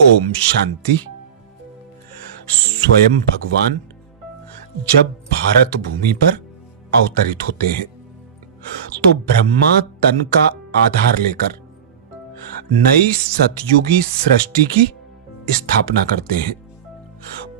ओम शांति। स्वयं भगवान जब भारत भूमि पर अवतरित होते हैं तो ब्रह्मा तन का आधार लेकर नई सतयुगी सृष्टि की स्थापना करते हैं।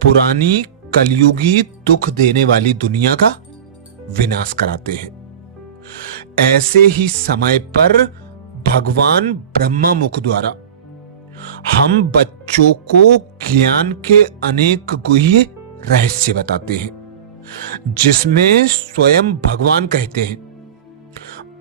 पुरानी कलयुगी दुख देने वाली दुनिया का विनाश कराते हैं। ऐसे ही समय पर भगवान ब्रह्मा मुख द्वारा हम बच्चों को ज्ञान के अनेक गुह्य रहस्य बताते हैं, जिसमें स्वयं भगवान कहते हैं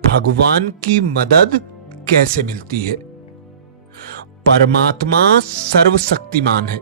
भगवान की मदद कैसे मिलती है। परमात्मा सर्वशक्तिमान है,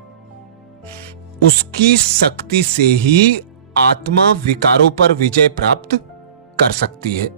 उसकी शक्ति से ही आत्मा विकारों पर विजय प्राप्त कर सकती है।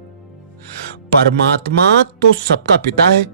परमात्मा तो सबका पिता है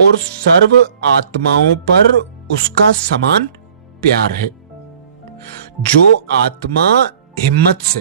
और सर्व आत्माओं पर उसका समान प्यार है। जो आत्मा हिम्मत से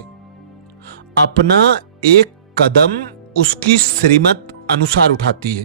अपना एक कदम उसकी श्रीमत अनुसार उठाती है,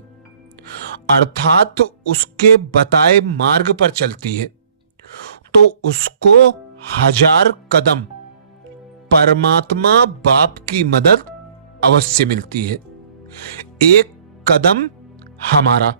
अर्थात उसके बताए मार्ग पर चलती है, तो उसको 1000 कदम परमात्मा बाप की मदद अवश्य मिलती है। एक कदम हमारा,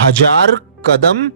1000 कदम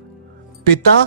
पिता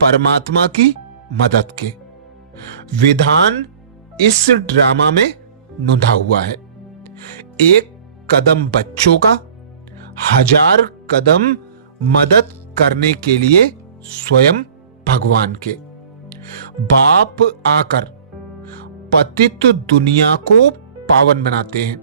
परमात्मा की मदद के। विधान इस ड्रामा में नुधा हुआ है। एक कदम बच्चों का, 1000 कदम मदद करने के लिए स्वयं भगवान के। बाप आकर पतित दुनिया को पावन बनाते हैं,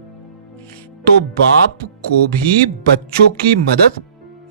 तो बाप को भी बच्चों की मदद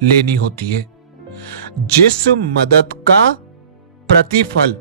लेनी होती है। जिस मदद का प्रतिफल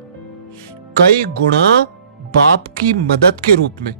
कई गुणा बाप की मदद के रूप में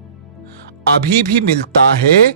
अभी भी मिलता है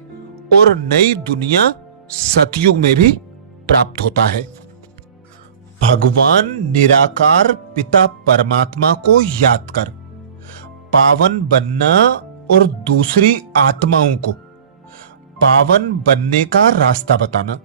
और नई दुनिया सतयुग में भी प्राप्त होता है। भगवान निराकार पिता परमात्मा को याद कर पावन बनना और दूसरी आत्माओं को पावन बनने का रास्ता बताना,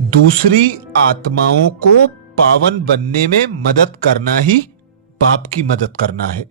दूसरी आत्माओं को पावन बनने में मदद करना ही बाप की मदद करना है।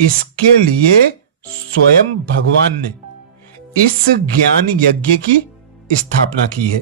इसके लिए स्वयं भगवान ने इस ज्ञान यज्ञ की स्थापना की है,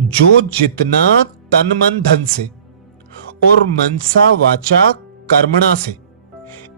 जो जितना तन मन धन से और मनसा वाचा कर्मणा से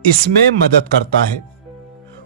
इसमें मदद करता है,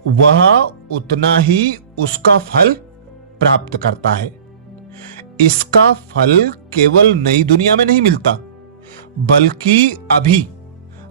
वह उतना ही उसका फल प्राप्त करता है। इसका फल केवल नई दुनिया में नहीं मिलता, बल्कि अभी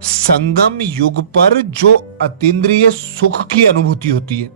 संगम युग पर जो अतीन्द्रिय सुख की अनुभूति होती है,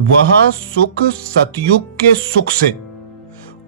वह सुख सतयुग के सुख से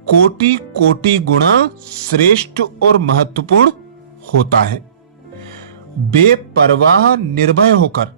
कोटि कोटि गुणा श्रेष्ठ और महत्वपूर्ण होता है। बेपरवाह निर्भय होकर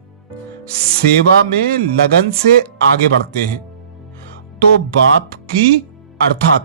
सेवा में लगन से आगे बढ़ते हैं, तो बाप की अर्थात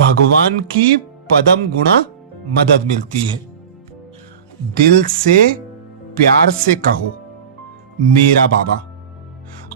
भगवान की पदम गुणा मदद मिलती है। दिल से प्यार से कहो मेरा बाबा,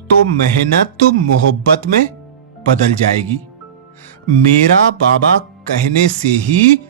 तो मेहनत मोहब्बत में बदल जाएगी। मेरा बाबा कहने से ही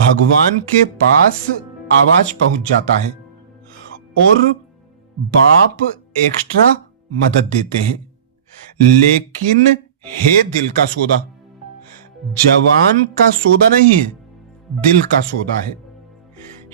भगवान के पास आवाज पहुंच जाता है और बाप एक्स्ट्रा मदद देते हैं। लेकिन हे दिल का सौदा, जवान का सौदा नहीं है, दिल का सौदा है।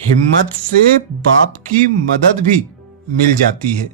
हिम्मत से बाप की मदद भी मिल जाती है।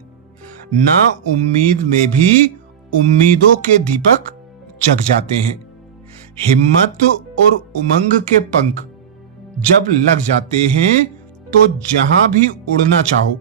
ना उम्मीद में भी उम्मीदों के दीपक जग जाते हैं। हिम्मत और उमंग के पंख जब लग जाते हैं तो जहां भी उड़ना चाहो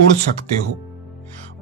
उड़ सकते हो।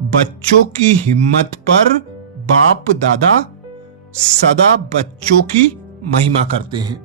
बच्चों की हिम्मत पर बाप दादा सदा बच्चों की महिमा करते हैं।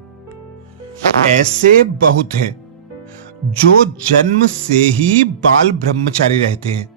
ऐसे बहुत हैं जो जन्म से ही बाल ब्रह्मचारी रहते हैं।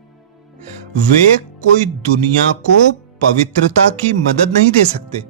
वे कोई दुनिया को पवित्रता की मदद नहीं दे सकते।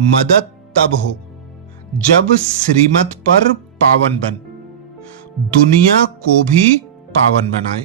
मदद तब हो जब श्रीमत पर पावन बन दुनिया को भी पावन बनाए,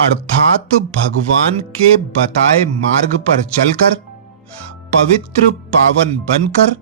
अर्थात भगवान के बताए मार्ग पर चलकर पवित्र पावन बनकर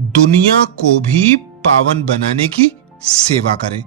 दुनिया को भी पावन बनाने की सेवा करें।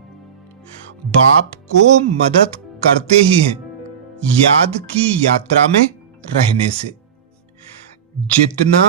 बाप को मदद करते ही हैं याद की यात्रा में रहने से। जितना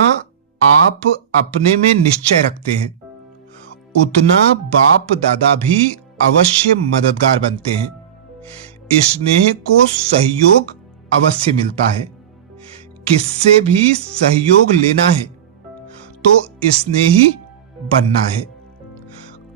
आप अपने में निश्चय रखते हैं उतना बाप दादा भी अवश्य मददगार बनते हैं। स्नेह को सहयोग अवश्य मिलता है। किससे भी सहयोग लेना है तो स्नेही बनना है।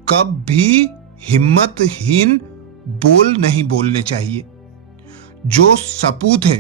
कब भी हिम्मतहीन बोल नहीं बोलने चाहिए। जो सपूत है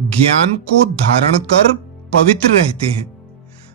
ज्ञान को धारण कर पवित्र रहते हैं,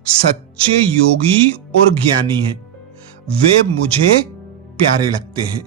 सच्चे योगी और ज्ञानी हैं, वे मुझे प्यारे लगते हैं।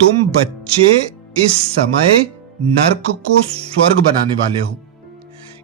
तुम बच्चे इस समय नरक को स्वर्ग बनाने वाले हो।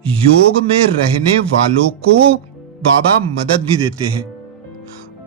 योग में रहने वालों को बाबा मदद भी देते हैं।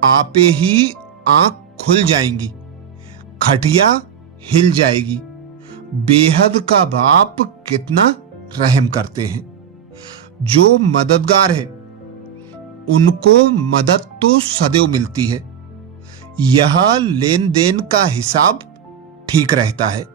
आपे ही आंख खुल जाएंगी, खटिया हिल जाएगी। बेहद का बाप कितना रहम करते हैं। जो मददगार है उनको मदद तो सदैव मिलती है। यह लेन देन का हिसाब ठीक रहता है।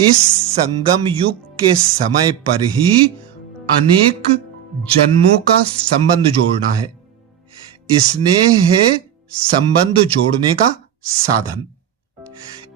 इस संगम युग के समय पर ही अनेक जन्मों का संबंध जोड़ना है। स्नेह है संबंध जोड़ने का साधन।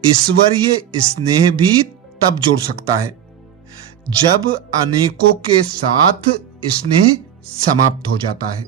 ईश्वरीय स्नेह भी तब जोड़ सकता है जब अनेकों के साथ स्नेह समाप्त हो जाता है।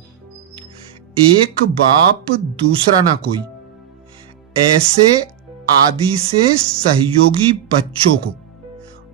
एक बाप दूसरा ना कोई, ऐसे आदि से सहयोगी बच्चों को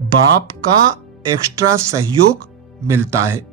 बाप का एक्स्ट्रा सहयोग मिलता है।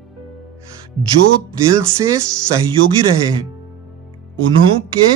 जो दिल से सहयोगी रहे हैं उन्हों के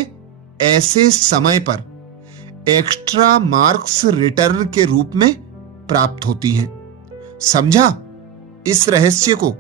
ऐसे समय पर एक्स्ट्रा मार्क्स रिटर्न के रूप में प्राप्त होती हैं। समझा इस रहस्य को?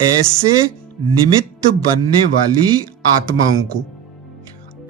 ऐसे निमित्त बनने वाली आत्माओं को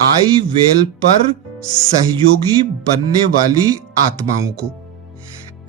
आई वेल पर सहयोगी बनने वाली आत्माओं को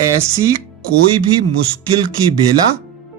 ऐसी कोई भी मुश्किल की बेला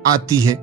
आती है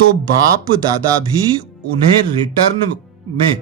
तो बाप दादा भी उन्हें रिटर्न में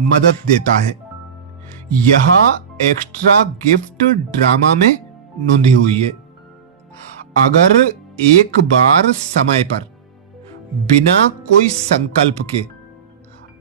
मदद देता है। यह एक्स्ट्रा गिफ्ट ड्रामा में नोंधी हुई है। अगर एक बार समय पर बिना कोई संकल्प के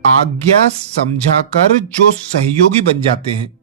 आज्ञा समझाकर जो सहयोगी बन जाते हैं,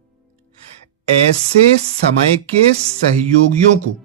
ऐसे समय के सहयोगियों को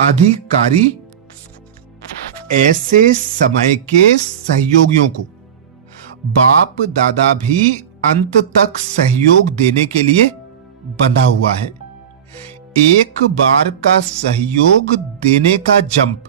अधिकारी ऐसे समय के सहयोगियों को बाप दादा भी अंत तक सहयोग देने के लिए बंधा हुआ है। एक बार का सहयोग देने का जंप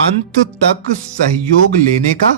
अंत तक सहयोग लेने का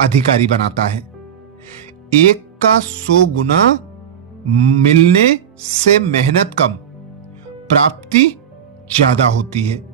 अधिकारी बनाता है। एक का 100 गुना मिलने से मेहनत कम, प्राप्ति ज्यादा होती है।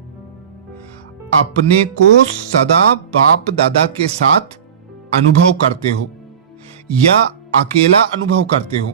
अपने को सदा बाप दादा के साथ अनुभव करते हो या अकेला अनुभव करते हो?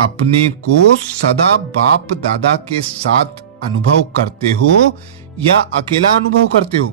अपने को सदा बाप दादा के साथ अनुभव करते हो या अकेला अनुभव करते हो?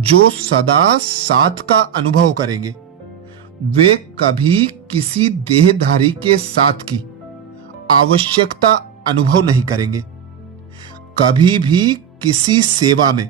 जो सदा साथ का अनुभव करेंगे वे कभी किसी देहधारी के साथ की आवश्यकता अनुभव नहीं करेंगे। कभी भी किसी सेवा में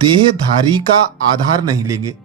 देहधारी का आधार नहीं लेंगे।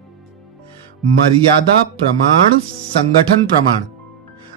मर्यादा प्रमाण, संगठन प्रमाण,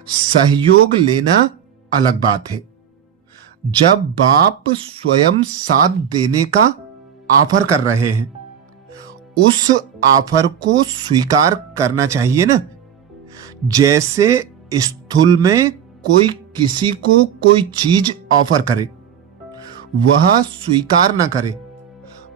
सहयोग लेना अलग बात है। जब बाप स्वयं साथ देने का ऑफर कर रहे हैं उस ऑफर को स्वीकार करना चाहिए ना। जैसे स्थूल में कोई किसी को कोई चीज ऑफर करे, वह स्वीकार ना करे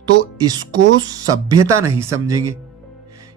तो इसको सभ्यता नहीं समझेंगे,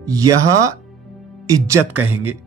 यह इज्जत कहेंगे।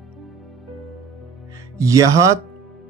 यह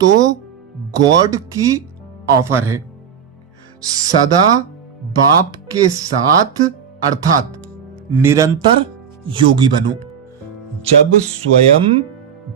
तो गॉड की ऑफर है। सदा बाप के साथ अर्थात निरंतर योगी बनो। जब स्वयं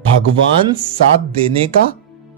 भगवान साथ देने का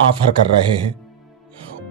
ऑफर कर रहे हैं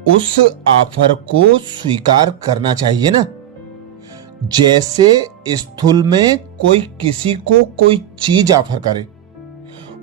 उस ऑफर को स्वीकार करना चाहिए ना। जैसे स्थूल में कोई किसी को कोई चीज ऑफर करे,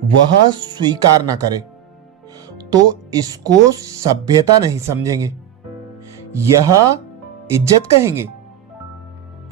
वह स्वीकार ना करे, तो इसको सभ्यता नहीं समझेंगे, यह इज्जत कहेंगे।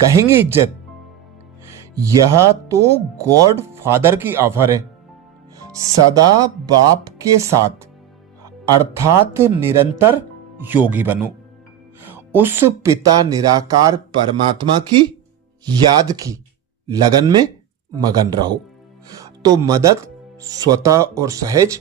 कहेंगे इज्जत। यह तो गॉड फादर की ऑफर है, सदा बाप के साथ, अर्थात निरंतर योगी बनो, उस पिता निराकार परमात्मा की याद की लगन में मगन रहो, तो मदद स्वतः और सहज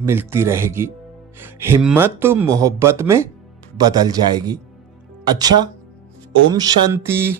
मिलती रहेगी, हिम्मत मोहब्बत में बदल जाएगी। अच्छा, ओम शांति।